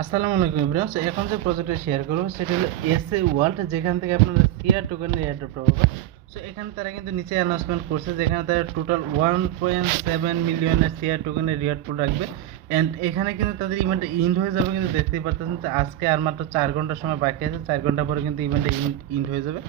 আসসালামু আলাইকুম everyone. So এখন যে প্রজেক্টটা শেয়ার করব সেটা হলো এসএ ওয়ার্ল্ড, যেখান থেকে আপনারা সিআর টোকেনের এয়ারড্রপটা পাবেন। সো এখানে তারা কিন্তু নিচে অ্যানাউন্সমেন্ট করছে যেখানে তারা টোটাল 1.7 মিলিয়নের সিআর টোকেনের রিওয়ার্ড পুল রাখবে। অ্যান্ড এখানে কিন্তু তাদের ইভেন্টটা ইন্ড হয়ে যাবে, কিন্তু দেখতেই পারতেছেন যে আজকে আর মাত্র 4 ঘন্টার সময় বাকি আছে। 4 ঘন্টা পরে কিন্তু ইভেন্টটা ইন্ড হয়ে যাবে।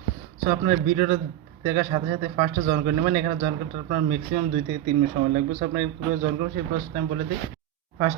সো আপনারা ভিডিওটা দেখার সাথে সাথে ফার্স্টে জয়েন করে নেবেন। এখানে জয়েন করতে আপনার ম্যাক্সিমাম 2 থেকে 3 মিনিট সময় লাগবে। সো আপনারা কীভাবে জয়েন করবেন সেই প্রসেসটা আমি বলে দিই। ফার্স্ট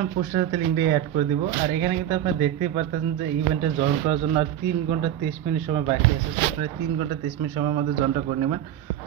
আমি পোস্টার সাথে লিঙ্কটা অ্যাড করে দিব। আর এখানে কিন্তু আপনারা দেখতেই পারতেছেন যে ইভেন্টে জয়েন করার জন্য আর 3 ঘন্টা 23 মিনিট সময় বাকি আছে। সো আপনারা 3 ঘন্টা 23 মিনিট সময়ের মধ্যে জয়েনটা করে নেবেন।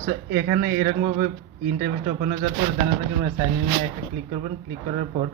সো এখানে এরকমভাবে ইন্টারভিউটা ওপেন হয়ে যাওয়ার পর দেন আপনাকে সাইন ইন একটা ক্লিক করবেন। ক্লিক করার পর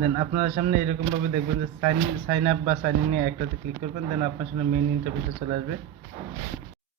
দেন আপনার সামনে এরকমভাবে দেখবেন যে সাইন আপ বা সাইন ইন একটাতে ক্লিক করবেন। দেন আপনার সামনে মেইন ইন্টারভিউটা চলে আসবে।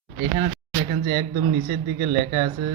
এখানে দেখেন যে একদম নিচের দিকে লেখা আছে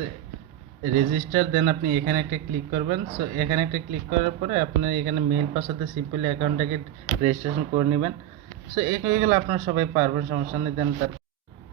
রেজিস্টার। দেন আপনি এখানে একটা ক্লিক করবেন। সো এখানে একটা ক্লিক করার পরে আপনার এখানে মেইল পাসওয়ার্ডে সিম্পলি অ্যাকাউন্টটাকে রেজিস্ট্রেশন করে নেবেন। সো এগুলো আপনারা সবাই পারবেন, সমস্যা নেই। দেন তার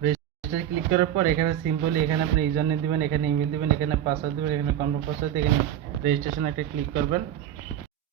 রেজিস্টার ক্লিক করার পর এখানে সিম্পলি এখানে আপনি ইউজার নেম দিবেন, এখানে ইমেল দিবেন, এখানে পাসওয়ার্ড দিবেন, এখানে কনফার্ম পাসওয়ার্ড, এখানে রেজিস্ট্রেশন একটা ক্লিক করবেন।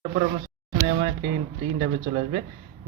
তারপর আপনার সামনে এমন একটা ইন্টারভিউ চলে আসবে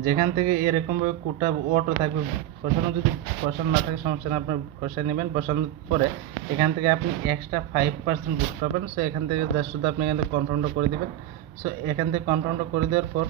যেখান থেকে এরকমভাবে কোটা অটো থাকবে বসানো। যদি বসানো না থাকে সমস্যা না, আপনার বসায় নেবেন। বসানোর পরে এখান থেকে আপনি এক্সট্রা 5% বুস্ট পাবেন। সো এখান থেকে জাস্ট শুধু আপনি এখান থেকে কনফার্মটা করে দেবেন। সো এখান থেকে কনফার্মটা করে দেওয়ার পর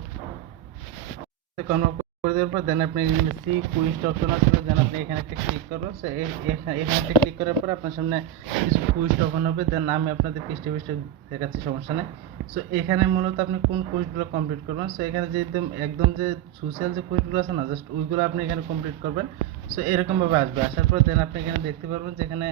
দেন আপনি সি কুইজ অপশন আছে, দেন আপনি এখানে একটা ক্লিক করবেন। সো এখানে একটা ক্লিক করার পর আপনার সামনে কিছু কুইজ ওপেন হবে। দেন আমি আপনাদেরকে স্টেপ স্টেপ দেখাচ্ছি, সমস্যা নেই। সো এখানে মূলত আপনি কোন কুইজগুলো কমপ্লিট করবেন। সো এখানে যে একদম যে সোশ্যাল যে কুইজগুলো আছে না, জাস্ট ওইগুলো আপনি এখানে কমপ্লিট করবেন। সো এরকমভাবে আসবে। আসার পর দেন আপনি এখানে দেখতে পারবেন যে এখানে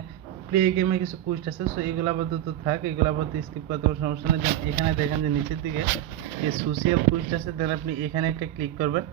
প্লে গেমে কিছু কুইজ আছে। সো এগুলো আপাতত থাক, এগুলো আপাতত স্কিপ করতে কোনো সমস্যা নেই। দেন এখানে দেখেন যে নিচের দিকে এই সোশ্যাল কুইজটা আছে, দেন আপনি এখানে একটা ক্লিক করবেন।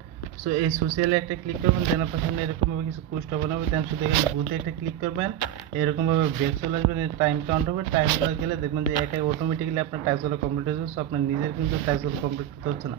সো এই সোশ্যালে একটা ক্লিক করবেন। দেন আপনার সামনে এরকমভাবে কিছু কুইজটা বানাবে। দেন শুধু এখানে বুথে একটা ক্লিক করবেন, এরকমভাবে ব্রেক চলে আসবেন। টাইম কাউন্ট হবে, টাইম গেলে দেখবেন যে একাই অটোমেটিক্যালি আপনার টাস্কগুলো কমপ্লিট হয়ে যাবে। সো আপনার নিজের কিন্তু টাস্কগুলো কমপ্লিট করতে হচ্ছে না।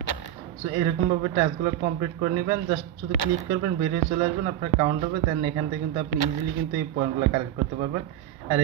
সো এরকমভাবে টাস্কগুলো কমপ্লিট করে নেবেন। জাস্ট শুধু ক্লিক করবেন, বেরিয়ে চলে আসবেন, আপনার কাউন্ট হবে। দেন এখান থেকে কিন্তু আপনি ইজিলি কিন্তু এই পয়েন্টগুলো কালেক্ট করতে পারবেন। আর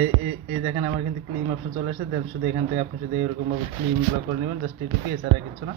এই দেখেন আমার কিন্তু ক্লেম অপশন চলে আসছে। দেন শুধু এখান থেকে আপনি শুধু এরকমভাবে ক্লেমগুলো করে নেবেন, জাস্ট এটুকুই, এছাড়া কিছু না।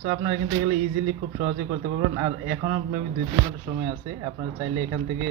সো আপনারা কিন্তু এগুলো ইজিলি খুব সহজে করতে পারবেন। আর এখনও মেবি 2-3 ঘন্টা সময় আছে, আপনারা চাইলে এখান থেকে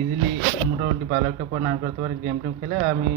ইজিলি মোটামুটি ভালো একটা পয়েন্ট আর্ন করতে পারেন গেম টেম খেলে। আমি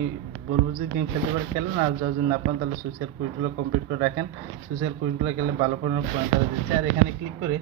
বলবো যে গেম খেলতে পারে খেলেন, আর যার জন্য আপনার তাহলে সোশ্যাল কুইজগুলো কমপ্লিট করে রাখেন। সোশ্যাল কুইজগুলো খেলে ভালো পরিমাণ পয়েন্ট তারা দিচ্ছে। আর এখানে ক্লিক করে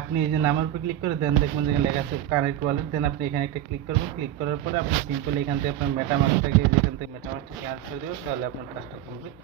আপনি এই যে নামের উপর ক্লিক করে দেন দেখবেন যেখানে লেখা আছে কানেক্ট ওয়ালেট। দেন আপনি এখানে একটা ক্লিক করবেন। ক্লিক করার পরে আপনি সিম্পলি এখান থেকে আপনার মেটামাস্কটাকে যেখান থেকে মেটামাস্কটাকে অ্যাড করে দেবেন, তাহলে আপনার কাজটা কমপ্লিট।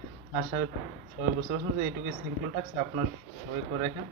আশা করি সবাই বুঝতে পারছেন যে এইটুকু সিম্পল টাস্ক আপনার সবাই করে রাখেন।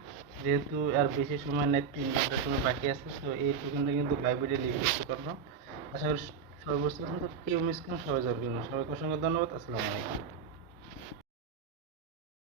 যেহেতু আর বেশি সময় নেই, 3 ঘন্টার সময় বাকি আছে। তো এই টোকেনটা কিন্তু লাইব্রেরি লিঙ্ক করতে পারবো। আশা করি সবাই বুঝতে পারছেন। তো কেউ মিস করুন, সবাই জয়েন করুন। সবাইকে অসংখ্য ধন্যবাদ। আসসালামু আলাইকুম।